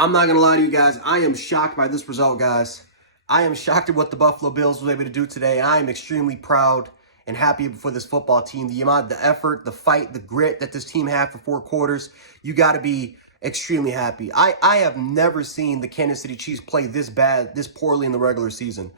I'm not going to lie to you guys. I am shocked by this result, guys. I am shocked at what the Buffalo Bills was able to do today. I am extremely proud and happy for this football team. The amount, the effort, the fight, the grit that this team had for 4 quarters, you got to be extremely happy. I have never seen the Kansas City Chiefs play this bad, this poorly in the regular season.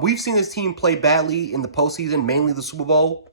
We've seen this team play badly in the postseason, mainly the Super Bowl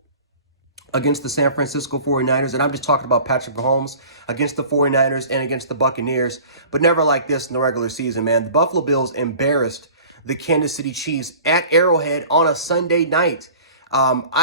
against the San Francisco 49ers, and I'm just talking about Patrick Mahomes against the 49ers and against the Buccaneers, but never like this in the regular season, man. The Buffalo Bills embarrassed the Kansas City Chiefs at Arrowhead on a Sunday night. I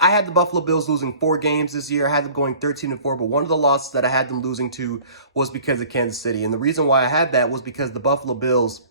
had the Buffalo Bills losing 4 games this year. I had them going 13-4, but one of the losses that I had them losing to was because of Kansas City, and the reason why I had that was because the Buffalo Bills,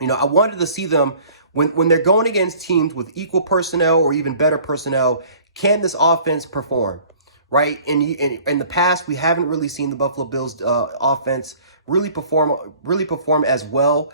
I wanted to see them when they're going against teams with equal personnel or even better personnel. Can this offense perform, right? In the past, we haven't really seen the Buffalo Bills offense really perform as well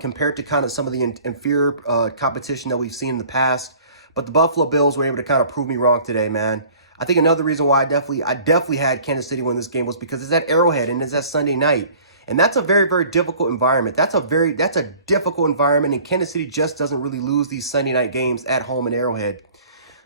compared to kind of some of the inferior competition that we've seen in the past. But the Buffalo Bills were able to kind of prove me wrong today, man. I think another reason why I definitely had Kansas City win this game was because it's at Arrowhead and it's at Sunday night. And that's a very, very difficult environment. That's a difficult environment, and Kansas City just doesn't really lose these Sunday night games at home in Arrowhead.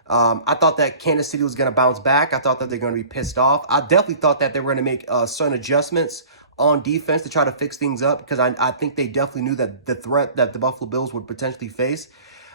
I thought that Kansas City was going to bounce back. I thought that they're going to be pissed off. I definitely thought that they were going to make certain adjustments on defense to try to fix things up, because I think they definitely knew that the threat that the Buffalo Bills would potentially face.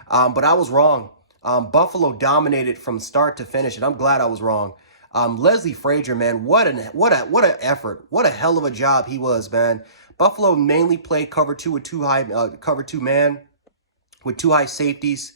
But I was wrong. Buffalo dominated from start to finish, and I'm glad I was wrong. Leslie Frazier, man, what an effort. What a hell of a job he was, man. Buffalo mainly played cover 2 with cover 2 man with 2 high safeties.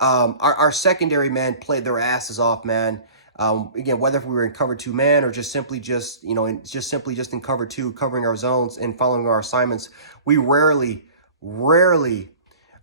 Our secondary man played their asses off, man. Again, whether we were in cover 2 man or just simply in cover 2, covering our zones and following our assignments, we rarely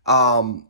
had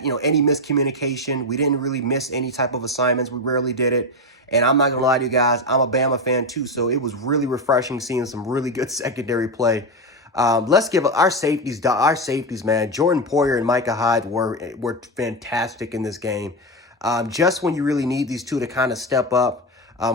any miscommunication. We didn't really miss any type of assignments. We rarely did it. And I'm not gonna lie to you guys, I'm a Bama fan too, so it was really refreshing seeing some really good secondary play. Let's give our safeties, man. Jordan Poyer and Micah Hyde were fantastic in this game. Just when you really need these two to kind of step up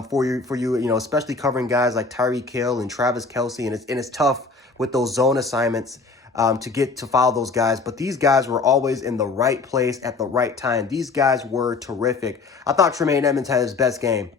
for you, especially covering guys like Tyreek Hill and Travis Kelce, and it's tough with those zone assignments to get to follow those guys. But these guys were always in the right place at the right time. These guys were terrific. I thought Tremaine Edmunds had his best game.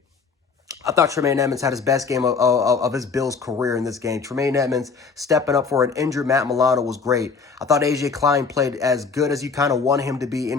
I thought Tremaine Edmunds had his best game of his Bills career in this game. Tremaine Edmunds stepping up for an injured Matt Milano was great. I thought AJ Klein played as good as you kind of want him to be in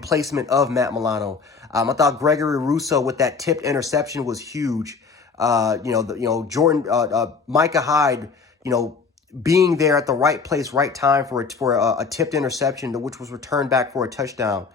placement of Matt Milano. I thought Gregory Rousseau with that tipped interception was huge. Jordan Micah Hyde, being there at the right place, right time for a tipped interception, which was returned back for a touchdown.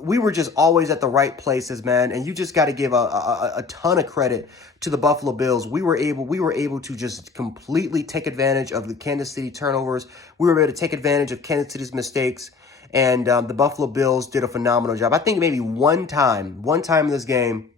We were just always at the right places, man, and you just got to give a ton of credit to the Buffalo Bills. We were able to just completely take advantage of the Kansas City turnovers. We were able to take advantage of Kansas City's mistakes, and the Buffalo Bills did a phenomenal job. I think maybe one time in this game,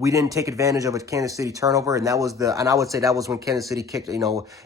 we didn't take advantage of a Kansas City turnover, and I would say that was when Kansas City kicked. It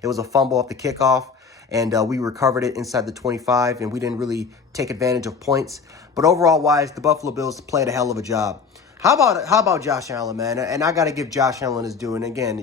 was a fumble off the kickoff, and we recovered it inside the 25, and we didn't really take advantage of points. But overall wise, the Buffalo Bills played a hell of a job. How about Josh Allen, man? And I got to give Josh Allen his due. And again,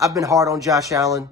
I've been hard on Josh Allen.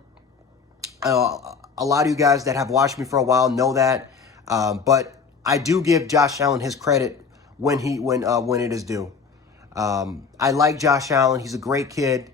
A lot of you guys that have watched me for a while know that, but I do give Josh Allen his credit when it is due. I like Josh Allen. He's a great kid.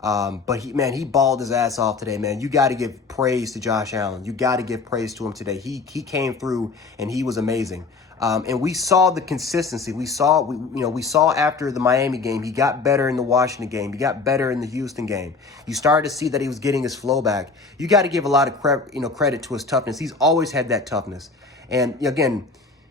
But he balled his ass off today, man. You got to give praise to Josh Allen. You got to give praise to him today. He came through and he was amazing. And we saw the consistency. We saw after the Miami game, he got better in the Washington game. He got better in the Houston game. You started to see that he was getting his flow back. You got to give a lot of credit to his toughness. He's always had that toughness. And again,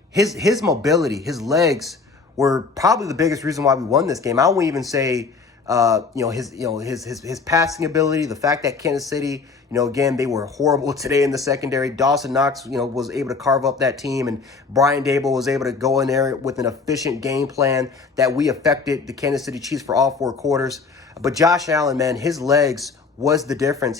his mobility, his legs were probably the biggest reason why we won this game. I won't even say his passing ability, the fact that Kansas City, again, they were horrible today in the secondary. Dawson Knox, was able to carve up that team, and Brian Dable was able to go in there with an efficient game plan that we affected the Kansas City Chiefs for all 4 quarters. But Josh Allen, man, his legs was the difference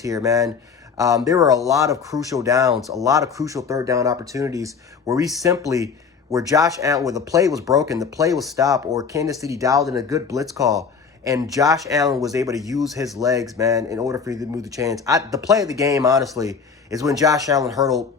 here, man. There were a lot of crucial downs, a lot of crucial third down opportunities where Josh Allen, where the play was broken, the play was stopped, or Kansas City dialed in a good blitz call, and Josh Allen was able to use his legs, man, in order for you to move the chains. The play of the game, honestly, is when Josh Allen hurdled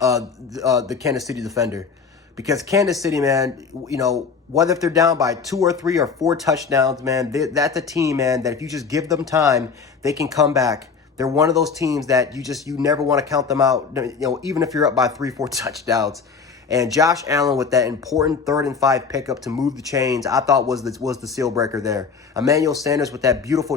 the Kansas City defender. Because Kansas City, man, you know, whether if they're down by 2 or 3 or 4 touchdowns, man, that's a team, man, that if you just give them time, they can come back. They're one of those teams that you never want to count them out, you know, even if you're up by 3, 4 touchdowns. And Josh Allen with that important 3rd and 5 pickup to move the chains, I thought was the seal breaker there. Emmanuel Sanders with that beautiful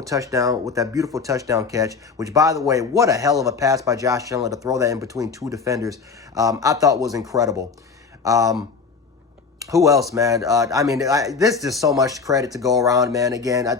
touchdown catch, which, by the way, what a hell of a pass by Josh Allen to throw that in between 2 defenders. I thought was incredible. Who else, man? I mean, there's just so much credit to go around, man. Again,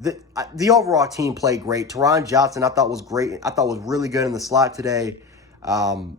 the overall team played great. Teron Johnson, I thought was great. I thought was really good in the slot today. You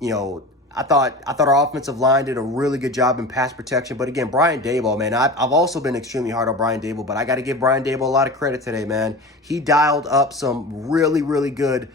know, I thought our offensive line did a really good job in pass protection. But again, Brian Daboll, man, I've also been extremely hard on Brian Daboll, but I got to give Brian Daboll a lot of credit today, man. He dialed up some really good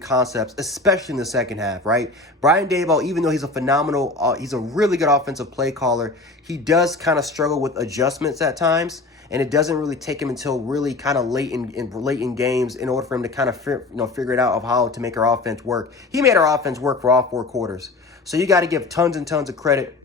concepts, especially in the second half, right? Brian Daboll, even though he's he's a really good offensive play caller, he does kind of struggle with adjustments at times. And it doesn't really take him until really kind of late in games in order for him to kind of figure it out of how to make our offense work. He made our offense work for all 4 quarters. So you got to give tons and tons of credit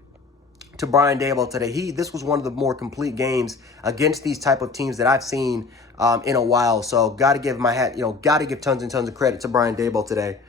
to Brian Daboll today. This was one of the more complete games against these type of teams that I've seen in a while. So got to give tons and tons of credit to Brian Daboll today.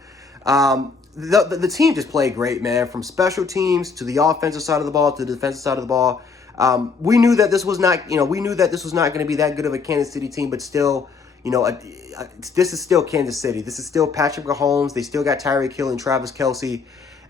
The team just played great, man. From special teams to the offensive side of the ball to the defensive side of the ball. We knew that this was not going to be that good of a Kansas City team, but still, this is still Kansas City. This is still Patrick Mahomes. They still got Tyreek Hill and Travis Kelce.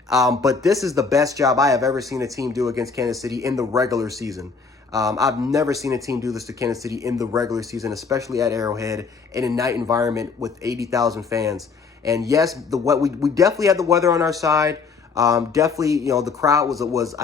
But this is the best job I have ever seen a team do against Kansas City in the regular season. I've never seen a team do this to Kansas City in the regular season, especially at Arrowhead in a night environment with 80,000 fans. And yes, we definitely had the weather on our side. Definitely, the crowd was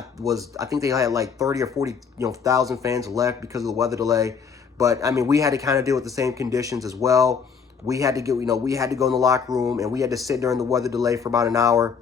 I think they had like 30 or 40, thousand fans left because of the weather delay. But I mean, we had to kind of deal with the same conditions as well. We had to we had to go in the locker room and we had to sit during the weather delay for about an hour.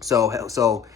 So,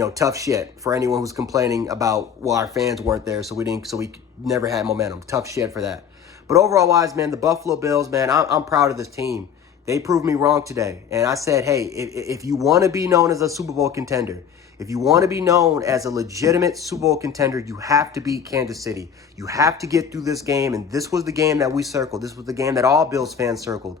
tough shit for anyone who's complaining about, well, our fans weren't there, so we never had momentum. Tough shit for that. But overall wise, man, the Buffalo Bills, man, I'm proud of this team. They proved me wrong today. And I said, hey, if you want to be known as a Super Bowl contender, if you want to be known as a legitimate Super Bowl contender, you have to beat Kansas City. You have to get through this game. And this was the game that we circled. This was the game that all Bills fans circled.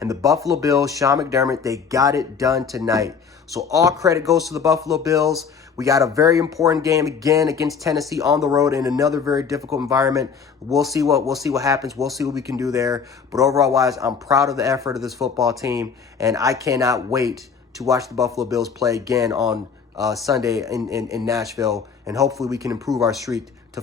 And the Buffalo Bills, Sean McDermott, they got it done tonight. So all credit goes to the Buffalo Bills. We got a very important game again against Tennessee on the road in another very difficult environment. We'll see what happens. We'll see what we can do there. But overall wise, I'm proud of the effort of this football team, and I cannot wait to watch the Buffalo Bills play again on Sunday in Nashville, and hopefully we can improve our streak to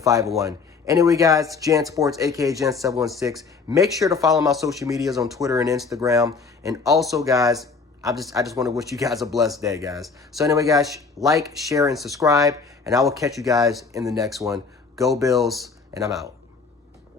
5-1. Anyway, guys, Jan Sports, aka Jan716. Make sure to follow my social medias on Twitter and Instagram, and also, guys, I just want to wish you guys a blessed day, guys. So anyway, guys, like, share, and subscribe, and I will catch you guys in the next one. Go Bills, and I'm out.